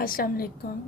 अस्सलाम वालेकुम।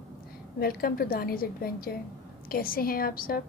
Welcome to Danish adventure. कैसे हैं आप सब?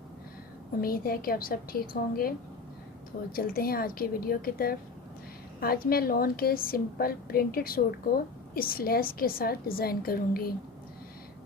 उम्मीद है कि आप सब ठीक होंगे। तो चलते हैं आज की वीडियो की तरफ। आज मैं लॉन के सिंपल प्रिंटेड सूट को इस लेस के साथ डिज़ाइन करूंगी।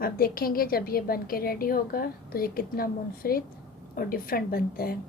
आप देखेंगे जब ये बन के रेडी होगा तो ये कितना मुनफरिद और डिफरेंट बनता है।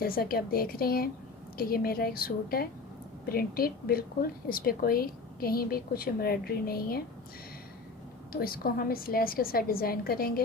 जैसा कि आप देख रहे हैं कि ये मेरा एक सूट है प्रिंटेड, बिल्कुल इस पर कोई कहीं भी कुछ एम्ब्रॉयडरी नहीं है। तो इसको हम इस लेस के साथ डिज़ाइन करेंगे।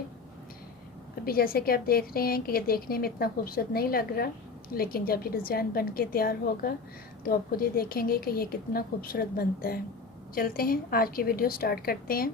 अभी जैसे कि आप देख रहे हैं कि ये देखने में इतना खूबसूरत नहीं लग रहा, लेकिन जब ये डिज़ाइन बन के तैयार होगा तो आप खुद ही देखेंगे कि ये कितना खूबसूरत बनता है। चलते हैं आज की वीडियो स्टार्ट करते हैं।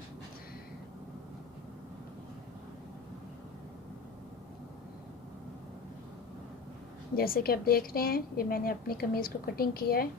जैसे कि आप देख रहे हैं ये मैंने अपनी कमीज़ को कटिंग किया है।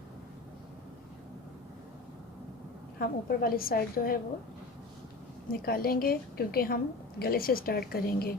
हम ऊपर वाली साइड जो है वो निकालेंगे क्योंकि हम गले से स्टार्ट करेंगे।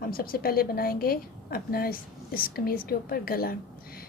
हम सबसे पहले बनाएंगे अपना इस कमीज़ के ऊपर गला,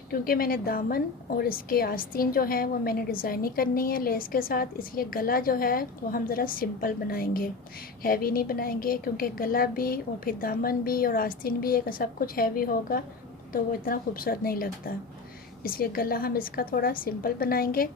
क्योंकि मैंने दामन और इसके आस्तीन जो है वो मैंने डिज़ाइनिंग करनी है लेस के साथ, इसलिए गला जो है वो हम ज़रा सिंपल बनाएंगे, हैवी नहीं बनाएंगे। क्योंकि गला भी और फिर दामन भी और आस्तीन भी अगर सब कुछ हैवी होगा तो वो इतना खूबसूरत नहीं लगता। इसलिए गला हम इसका थोड़ा सिंपल बनाएंगे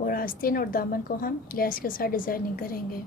और आस्तीन और दामन को हम लेस के साथ डिज़ाइनिंग करेंगे।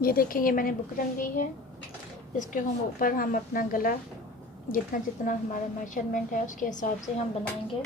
ये देखिए ये मैंने बुकरम ली है, इसके ऊपर हम अपना गला जितना जितना हमारा मेजरमेंट है उसके हिसाब से हम बनाएंगे।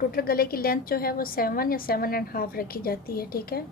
टोटल गले की लेंथ जो है वो 7 या 7.5 रखी जाती है, ठीक है।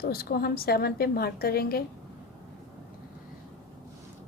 तो उसको हम 7 पे मार्क करेंगे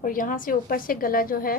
और यहाँ से ऊपर से गला जो है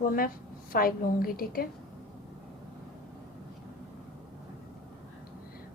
वो मैं 5 लूँगी, ठीक है।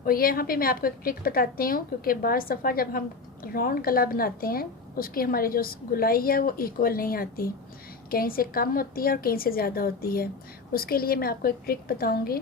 और ये यहाँ पे मैं आपको एक ट्रिक बताती हूँ, क्योंकि बाज़ दफ़ा जब हम राउंड गला बनाते हैं उसकी हमारी जो गुलाई है वो इक्वल नहीं आती, कहीं से कम होती है और कहीं से ज़्यादा होती है। उसके लिए मैं आपको एक ट्रिक बताऊँगी।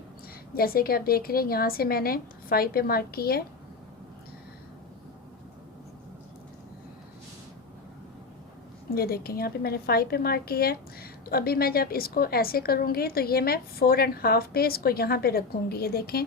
जैसे कि आप देख रहे हैं यहाँ से मैंने 5 पे मार्क किया है, ये देखें यहाँ पे मैंने 5 पे मार्क किया है। तो अभी मैं जब इसको ऐसे करूँगी तो ये मैं 4.5 पे इसको यहाँ पे रखूँगी। ये देखें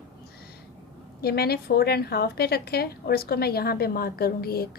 ये मैंने 4.5 पे रखा है और इसको मैं यहाँ पे मार्क करूँगी एक,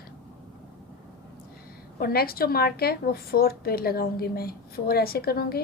और नेक्स्ट जो मार्क है वो 4 पे लगाऊंगी मैं, 4 ऐसे करूँगी।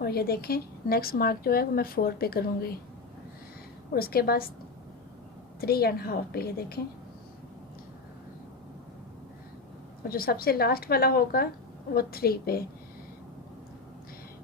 और ये देखें नेक्स्ट मार्क जो है वो मैं 4 पे करूँगी और उसके बाद 3.5 पे, ये देखें। और जो सबसे लास्ट वाला होगा वो 3 पे,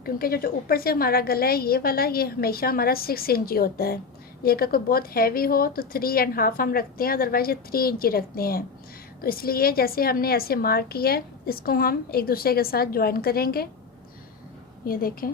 क्योंकि जो ऊपर से हमारा गला है ये वाला, ये हमेशा हमारा 6 इंची होता है। ये अगर कोई बहुत हैवी हो तो 3.5 हम रखते हैं, अदरवाइज ये 3 इंची रखते हैं। तो इसलिए जैसे हमने ऐसे मार्क किया है इसको हम एक दूसरे के साथ ज्वाइन करेंगे। ये देखें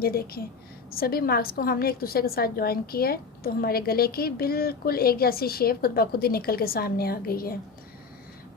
ये देखें सभी मार्क्स को हमने एक दूसरे के साथ ज्वाइन किया है, तो हमारे गले की बिल्कुल एक जैसी शेप खुद ब खुद ही निकल के सामने आ गई है।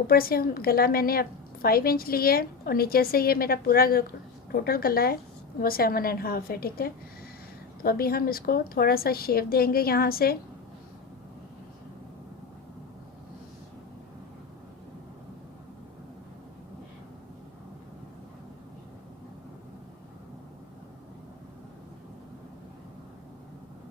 ऊपर से हम गला मैंने अब 5 इंच लिया है और नीचे से ये मेरा पूरा टोटल गला है वो 7.5 है, ठीक है। तो अभी हम इसको थोड़ा सा शेप देंगे यहाँ से।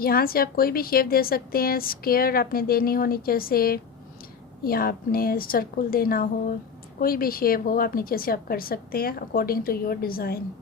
यहाँ से आप कोई भी शेप दे सकते हैं, स्क्वायर आपने देनी हो नीचे से या आपने सर्कुल देना हो, कोई भी शेप हो आप नीचे से आप कर सकते हैं अकॉर्डिंग टू योर डिज़ाइन।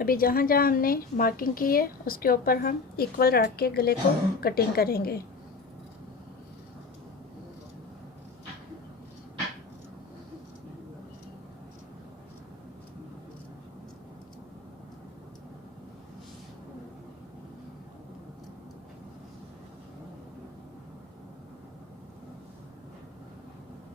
अभी जहाँ जहाँ हमने मार्किंग की है उसके ऊपर हम इक्वल रख के गले को कटिंग करेंगे।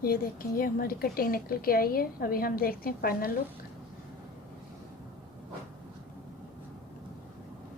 ये देखें, ये हमारी कटिंग निकल के आई है। अभी हम देखते हैं फाइनल लुक।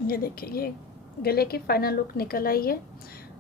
ये देखिए, ये गले की फाइनल लुक निकल आई है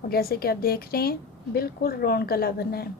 और जैसे कि आप देख रहे हैं बिल्कुल राउंड गला बना है।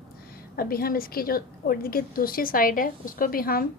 अभी हम इसकी जो और की दूसरी साइड है उसको भी हम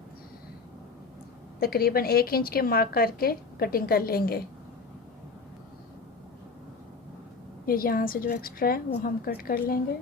तकरीबन 1 इंच के मार्क करके कटिंग कर लेंगे। ये यहाँ से जो एक्स्ट्रा है वो हम कट कर लेंगे।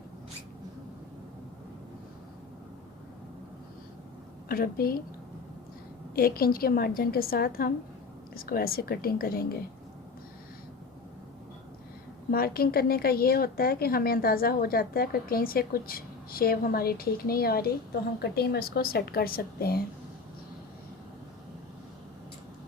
और अभी 1 इंच के मार्जिन के साथ हम इसको ऐसे कटिंग करेंगे। मार्किंग करने का ये होता है कि हमें अंदाज़ा हो जाता है कि कहीं से कुछ शेप हमारी ठीक नहीं आ रही, तो हम कटिंग में इसको सेट कर सकते हैं।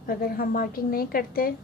अगर हम मार्किंग नहीं करते,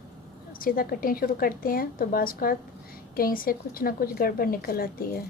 सीधा कटिंग शुरू करते हैं, तो बाज़ औक़ात कहीं से कुछ ना कुछ गड़बड़ निकल आती है।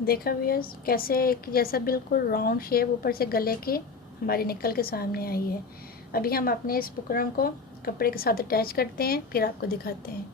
देखा व्यूअर्स, कैसे एक जैसा बिल्कुल राउंड शेप ऊपर से गले की हमारी निकल के सामने आई है। अभी हम अपने इस बुकरम को कपड़े के साथ अटैच करते हैं, फिर आपको दिखाते हैं।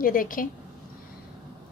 ये देखें,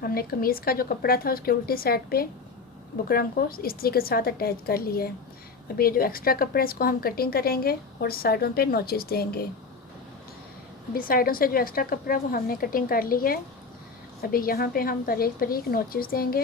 हमने कमीज़ का जो कपड़ा था उसके उल्टी साइड पे बुकरम को इस्त्री के साथ अटैच कर लिया है। अभी ये जो एक्स्ट्रा कपड़ा है इसको हम कटिंग करेंगे और साइडों पे नोचेस देंगे। अभी साइडों से जो एक्स्ट्रा कपड़ा वो हमने कटिंग कर लिया है। अभी यहाँ पे हम बारीक बारीक नोचेस देंगे।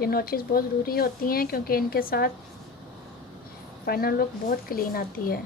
ये नोचेस बहुत ज़रूरी होती हैं क्योंकि इनके साथ फाइनल लुक बहुत क्लीन आती है।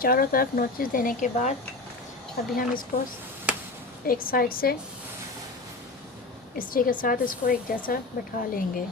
चारों तरफ नोचेस देने के बाद अभी हम इसको एक साइड से इस्त्री के साथ इसको एक जैसा बैठा लेंगे।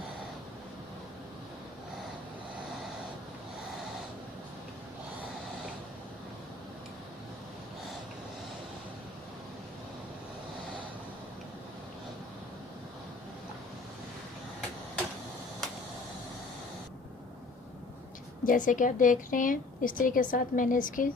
जैसे कि आप देख रहे हैं, इस्त्री के साथ मैंने इसकी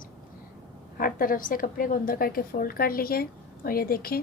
हर तरफ से कपड़े को अंदर करके फोल्ड कर लिया है और ये देखें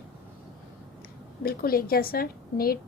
बिल्कुल एक जैसा नीट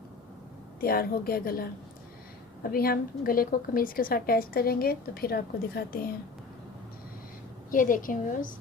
तैयार हो गया गला। अभी हम गले को कमीज़ के साथ अटैच करेंगे तो फिर आपको दिखाते हैं। ये देखें व्यूअर्स,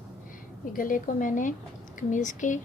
ये गले को मैंने कमीज़ की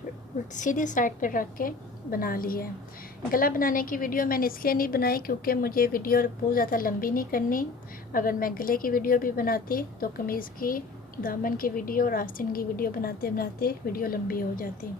सीधी साइड पर रख के बना लिया है। गला बनाने की वीडियो मैंने इसलिए नहीं बनाई क्योंकि मुझे वीडियो बहुत ज़्यादा लंबी नहीं करनी। अगर मैं गले की वीडियो भी बनाती तो कमीज़ की दामन की वीडियो और आस्तीन की वीडियो बनाते बनाते वीडियो लंबी हो जाती।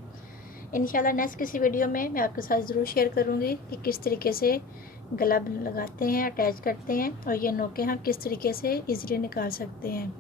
इंशाल्लाह नेक्स्ट किसी वीडियो में मैं आपके साथ ज़रूर शेयर करूँगी कि किस तरीके से गला लगाते हैं, अटैच करते हैं और ये नोकें हम किस तरीके से ईज़िली निकाल सकते हैं।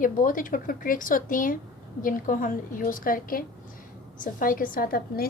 ये बहुत ही छोटी छोटी ट्रिक्स होती हैं जिनको हम यूज़ करके सफाई के साथ अपने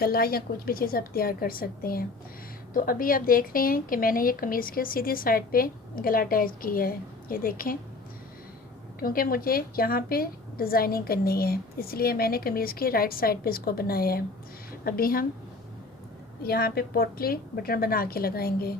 गला या कुछ भी चीज़ आप तैयार कर सकते हैं। तो अभी आप देख रहे हैं कि मैंने ये कमीज़ के सीधी साइड पे गला अटैच किया है। ये देखें, क्योंकि मुझे यहाँ पे डिज़ाइनिंग करनी है इसलिए मैंने कमीज़ की राइट साइड पे इसको बनाया है। अभी हम यहाँ पे पोटली बटन बना के लगाएंगे।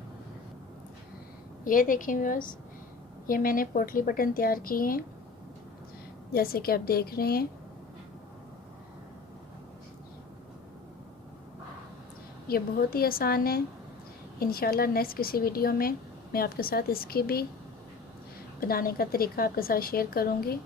ये देखें व्यूअर्स, ये मैंने पोटली बटन तैयार किए हैं जैसे कि आप देख रहे हैं। ये बहुत ही आसान है। इंशाल्लाह नेक्स्ट किसी वीडियो में मैं आपके साथ इसकी भी बनाने का तरीका आपके साथ शेयर करूँगी।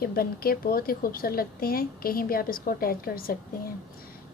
ये बनके बहुत ही खूबसूरत लगते हैं, कहीं भी आप इसको अटैच कर सकते हैं।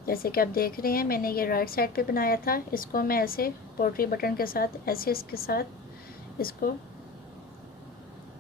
जैसे कि आप देख रहे हैं मैंने ये राइट साइड पे बनाया था, इसको मैं ऐसे पोटली बटन के साथ ऐसे इसके साथ इसको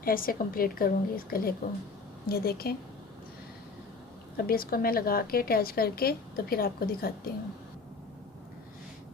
ऐसे कंप्लीट करूँगी इस गले को। ये देखें, अभी इसको मैं लगा के अटैच करके तो फिर आपको दिखाती हूँ।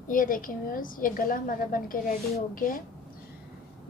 ये देखें व्यूअर्स, ये गला हमारा बन के रेडी हो गया है।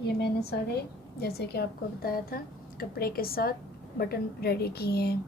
ये मैंने सारे जैसे कि आपको बताया था कपड़े के साथ बटन रेडी किए हैं।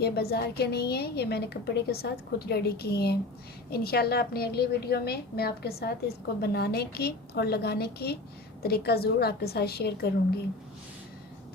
ये बाज़ार के नहीं हैं, ये मैंने कपड़े के साथ खुद रेडी किए हैं। इंशाल्लाह अपनी अगली वीडियो में मैं आपके साथ इसको बनाने की और लगाने की तरीका ज़रूर आपके साथ शेयर करूँगी।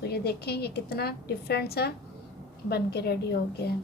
तो ये देखें ये कितना डिफरेंट सा बन के रेडी हो गया है।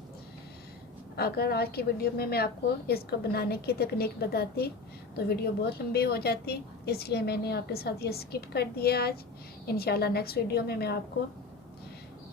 अगर आज की वीडियो में मैं आपको इसको बनाने की तकनीक बताती तो वीडियो बहुत लंबी हो जाती, इसलिए मैंने आपके साथ ये स्किप कर दिया आज। इंशाल्लाह नेक्स्ट वीडियो में मैं आपको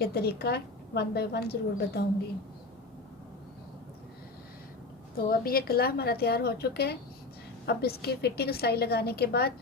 ये तरीका 1 बाय 1 ज़रूर बताऊंगी। तो अभी ये गला हमारा तैयार हो चुका है। अब इसकी फिटिंग सिलाई लगाने के बाद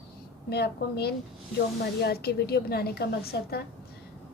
मैं आपको मेन जो हमारी आज की वीडियो बनाने का मकसद था,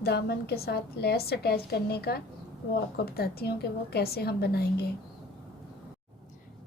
दामन के साथ लेस अटैच करने का, वो आपको बताती हूँ कि वो कैसे हम बनाएंगे।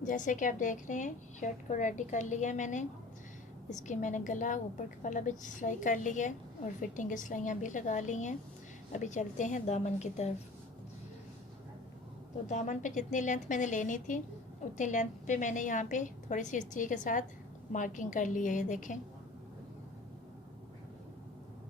जैसे कि आप देख रहे हैं शर्ट को रेडी कर लिया है मैंने। इसकी मैंने गला ऊपर वाला भी सिलाई कर लिया है और फिटिंग की सिलाइयाँ भी लगा ली हैं। अभी चलते हैं दामन की तरफ। तो दामन पे जितनी लेंथ मैंने लेनी थी उतनी लेंथ पे मैंने यहाँ पे थोड़ी सी इस्त्री के साथ मार्किंग कर ली है। ये देखें,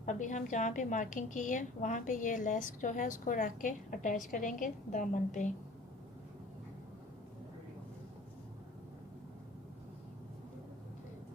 अभी हम जहाँ पे मार्किंग की है वहाँ पे ये लेस जो है उसको रख के अटैच करेंगे दामन पे।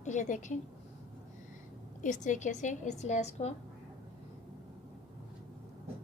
ये देखें, इस तरीके से इस लेस को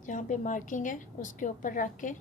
जहाँ पे मार्किंग है उसके ऊपर रख के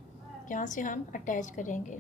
यहाँ से हम अटैच करेंगे।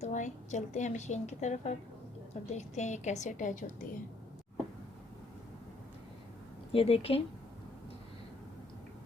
तो आए चलते हैं मशीन की तरफ अब और देखते हैं ये कैसे अटैच होती है। ये देखें,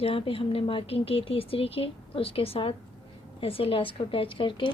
जहाँ पे हमने मार्किंग की थी इस्त्री की उसके साथ ऐसे लेस को अटैच करके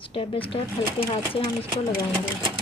स्टेप बाय स्टेप हल्के हाथ से हम इसको लगाएंगे।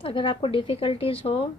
तो अगर आपको डिफ़िकल्टीज़ हो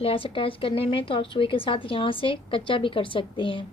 लेस अटैच करने में तो आप सुई के साथ यहाँ से कच्चा भी कर सकते हैं।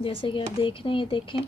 जैसे कि आप देख रहे हैं, ये देखें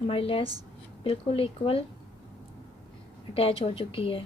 हमारी लेस बिल्कुल इक्वल अटैच हो चुकी है।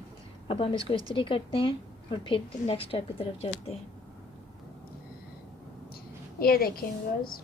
अब हम इसको इस्त्री करते हैं और फिर नेक्स्ट स्टेप की तरफ चलते हैं। ये देखें व्यूअर्स,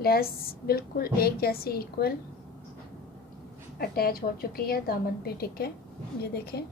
लेस बिल्कुल एक जैसी इक्वल अटैच हो चुकी है दामन पे, ठीक है। ये देखें,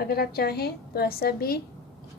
अगर आप चाहें तो ऐसा भी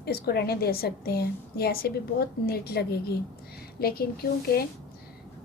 इसको रहने दे सकते हैं, ये ऐसे भी बहुत नीट लगेगी। लेकिन क्योंकि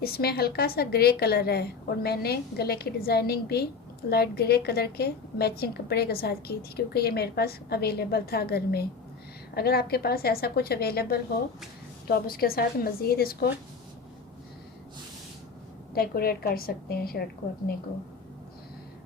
इसमें हल्का सा ग्रे कलर है और मैंने गले की डिज़ाइनिंग भी लाइट ग्रे कलर के मैचिंग कपड़े के साथ की थी, क्योंकि ये मेरे पास अवेलेबल था घर में। अगर आपके पास ऐसा कुछ अवेलेबल हो तो आप उसके साथ मज़ीद इसको डेकोरेट कर सकते हैं शर्ट को अपने को।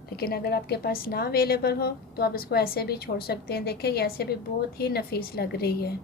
लेकिन अगर आपके पास ना अवेलेबल हो तो आप इसको ऐसे भी छोड़ सकते हैं। देखिए ये ऐसे भी बहुत ही नफीस लग रही है।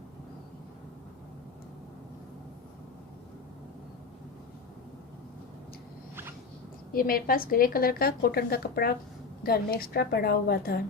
ये मेरे पास ग्रे कलर का कॉटन का कपड़ा घर में एक्स्ट्रा पड़ा हुआ था,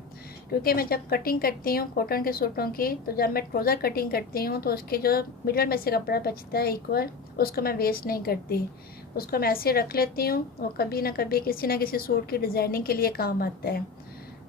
क्योंकि मैं जब कटिंग करती हूँ कॉटन के सूटों की, तो जब मैं ट्राउज़र कटिंग करती हूँ तो उसके जो मिडल में से कपड़ा बचता है इक्वल, उसको मैं वेस्ट नहीं करती, उसको मैं ऐसे रख लेती हूँ और कभी ना कभी किसी ना किसी सूट की डिज़ाइनिंग के लिए काम आता है।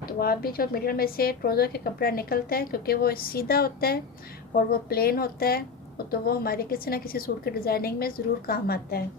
तो आप भी जो मिडल में से ट्राउज़र के कपड़ा निकलता है, क्योंकि वो सीधा होता है और वो प्लेन होता है, तो वो हमारे किसी ना किसी सूट की डिज़ाइनिंग में ज़रूर काम आता है।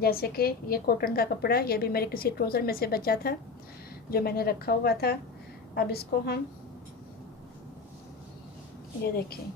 जैसे कि ये कॉटन का कपड़ा, ये भी मेरे किसी ट्राउज़र में से बचा था जो मैंने रखा हुआ था। अब इसको हम ये देखें,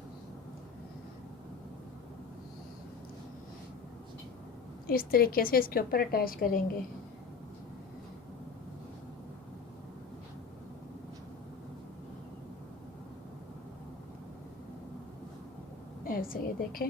इस तरीके से इसके ऊपर अटैच करेंगे। ऐसे ये देखें,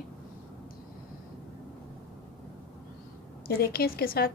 ये देखें इसके साथ,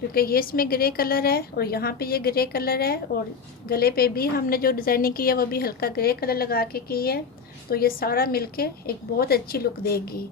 क्योंकि ये इसमें ग्रे कलर है और यहाँ पे ये ग्रे कलर है और गले पे भी हमने जो डिज़ाइनिंग की है वो भी हल्का ग्रे कलर लगा के की है तो ये सारा मिलके एक बहुत अच्छी लुक देगी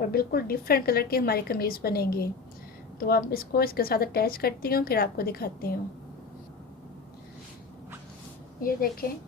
और बिल्कुल डिफरेंट कलर की हमारी कमीज़ बनेगी। तो अब इसको इसके साथ अटैच करती हूँ, फिर आपको दिखाती हूँ। ये देखें,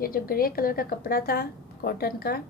ये जो ग्रे कलर का कपड़ा था कॉटन का,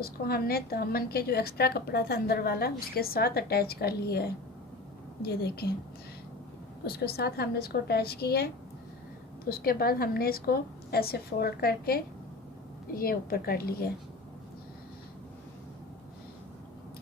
उसको हमने दामन के जो एक्स्ट्रा कपड़ा था अंदर वाला उसके साथ अटैच कर लिया है। ये देखें, उसके साथ हमने इसको अटैच किया है। तो उसके बाद हमने इसको ऐसे फोल्ड करके ये ऊपर कर लिया है।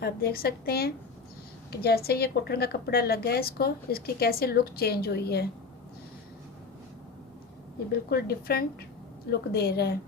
आप देख सकते हैं कि जैसे ये कॉटन का कपड़ा लगा है इसको, इसकी कैसे लुक चेंज हुई है। ये बिल्कुल डिफरेंट लुक दे रहा है।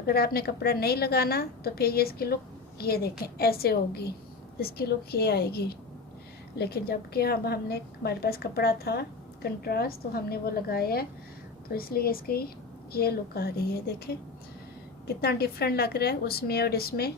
अगर आपने कपड़ा नहीं लगाना तो फिर ये इसकी लुक ये देखें ऐसे होगी, इसकी लुक ये आएगी। लेकिन जबकि हमने हमारे पास कपड़ा था कंट्रास्ट, तो हमने वो लगाया है, तो इसलिए इसकी ये लुक आ रही है। देखें कितना डिफरेंट लग रहा है उसमें और इसमें।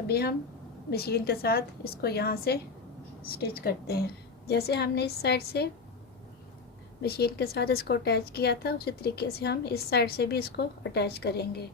अभी हम मशीन के साथ इसको यहाँ से स्टिच करते हैं। जैसे हमने इस साइड से मशीन के साथ इसको अटैच किया था, उसी तरीके से हम इस साइड से भी इसको अटैच करेंगे।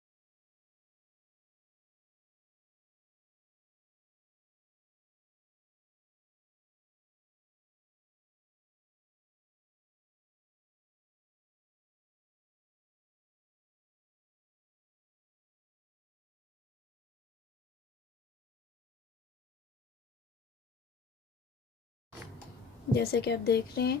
जैसे कि आप देख रहे हैं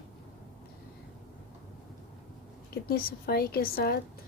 कितनी सफाई के साथ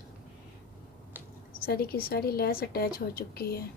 सारी की सारी लेस अटैच हो चुकी है।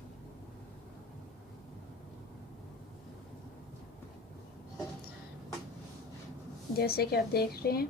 जैसे कि आप देख रहे हैं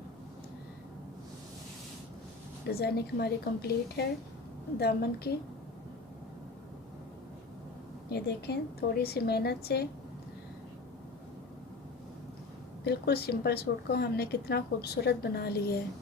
डिज़ाइनिंग हमारी कंप्लीट है दामन की। ये देखें थोड़ी सी मेहनत से बिल्कुल सिंपल सूट को हमने कितना खूबसूरत बना लिया है।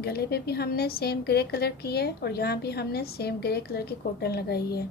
गले पे भी हमने सेम ग्रे कलर की है और यहाँ भी हमने सेम ग्रे कलर की कॉटन लगाई है,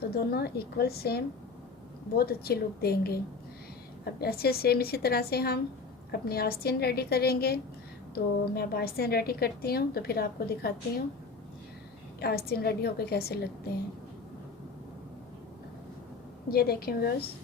तो दोनों इक्वल सेम बहुत अच्छी लुक देंगे। अब ऐसे सेम इसी तरह से हम अपनी आस्तीन रेडी करेंगे। तो मैं अब आस्तीन रेडी करती हूँ, तो फिर आपको दिखाती हूँ आस्तीन रेडी होकर कैसे लगते हैं। ये देखें व्यूअर्स,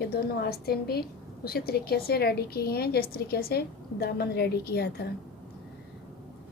ये दोनों आस्तीन भी उसी तरीके से रेडी किए हैं जिस तरीके से दामन रेडी किया था।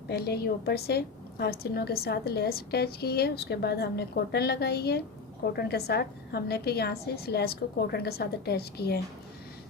पहले ही ऊपर से आस्तीनों के साथ लेस अटैच की है, उसके बाद हमने कॉटन लगाई है, कॉटन के साथ हमने फिर यहाँ से इस लेस को कॉटन के साथ अटैच किया है।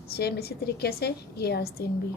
सेम इसी तरीके से ये आस्तीन भी।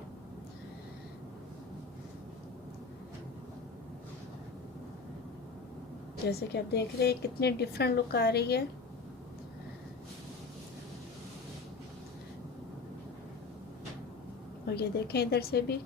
जैसे कि आप देख रहे हैं कितनी डिफरेंट लुक आ रही है। और ये देखें इधर से भी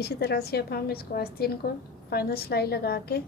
इसी तरह से। अब हम इसको आस्तीन को फाइनल सिलाई लगा के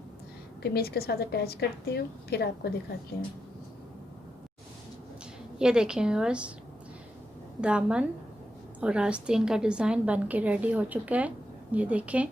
कमीज के साथ अटैच करती हूँ, फिर आपको दिखाती हूँ। ये देखें व्यूअर्स, दामन और आस्तीन का डिज़ाइन बन के रेडी हो चुका है। ये देखें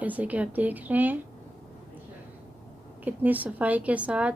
जैसे कि आप देख रहे हैं कितनी सफाई के साथ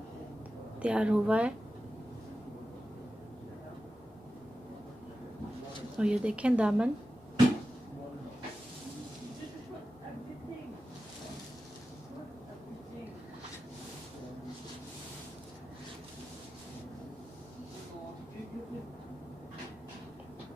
तैयार हुआ है। और ये देखें दामन।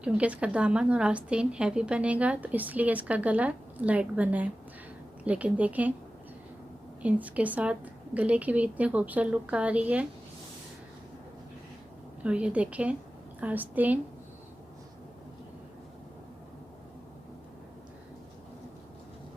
क्योंकि इसका दामन और आस्तीन हैवी बनेगा, तो इसलिए इसका गला लाइट बना है। लेकिन देखें, इसके साथ गले की भी इतनी खूबसूरत लुक आ रही है। और ये देखें आस्तीन,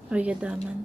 और ये दामन।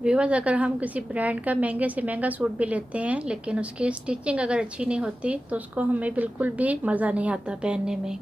व्यूअर्स, अगर हम किसी ब्रांड का महंगे से महंगा सूट भी लेते हैं, लेकिन उसकी स्टिचिंग अगर अच्छी नहीं होती तो उसको हमें बिल्कुल भी मज़ा नहीं आता पहनने में।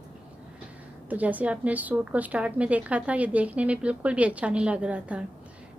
तो जैसे आपने सूट को स्टार्ट में देखा था, ये देखने में बिल्कुल भी अच्छा नहीं लग रहा था,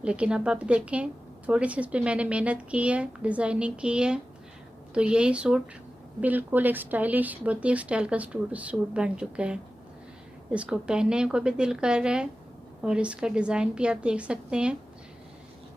लेकिन अब आप देखें थोड़ी सी इस पर मैंने मेहनत की है, डिज़ाइनिंग की है, तो यही सूट बिल्कुल एक स्टाइलिश बुटीक स्टाइल का सूट बन चुका है। इसको पहनने को भी दिल कर रहा है, और इसका डिज़ाइन भी आप देख सकते हैं,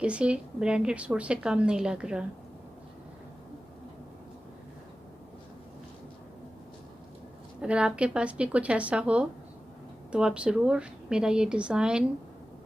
किसी ब्रांडेड सूट से कम नहीं लग रहा। अगर आपके पास भी कुछ ऐसा हो तो आप ज़रूर मेरा ये डिज़ाइन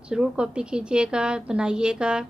ज़रूर कॉपी कीजिएगा, बनाइएगा,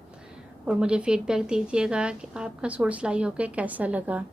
और मुझे फीडबैक दीजिएगा कि आपका सूट सिलाई होकर कैसा लगा।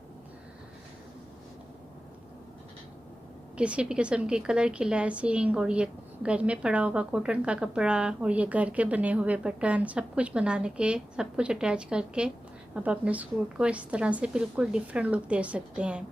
किसी भी किस्म की कलर की लैसिंग, और ये घर में पड़ा हुआ कॉटन का कपड़ा, और ये घर के बने हुए बटन, सब कुछ बनाने के, सब कुछ अटैच करके आप अपने सूट को इस तरह से बिल्कुल डिफरेंट लुक दे सकते हैं।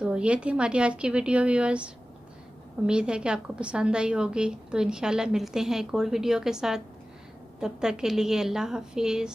तो ये थी हमारी आज की वीडियो व्यूअर्स। उम्मीद है कि आपको पसंद आई होगी। तो इंशाल्लाह मिलते हैं एक और वीडियो के साथ। तब तक के लिए अल्लाह हाफिज़।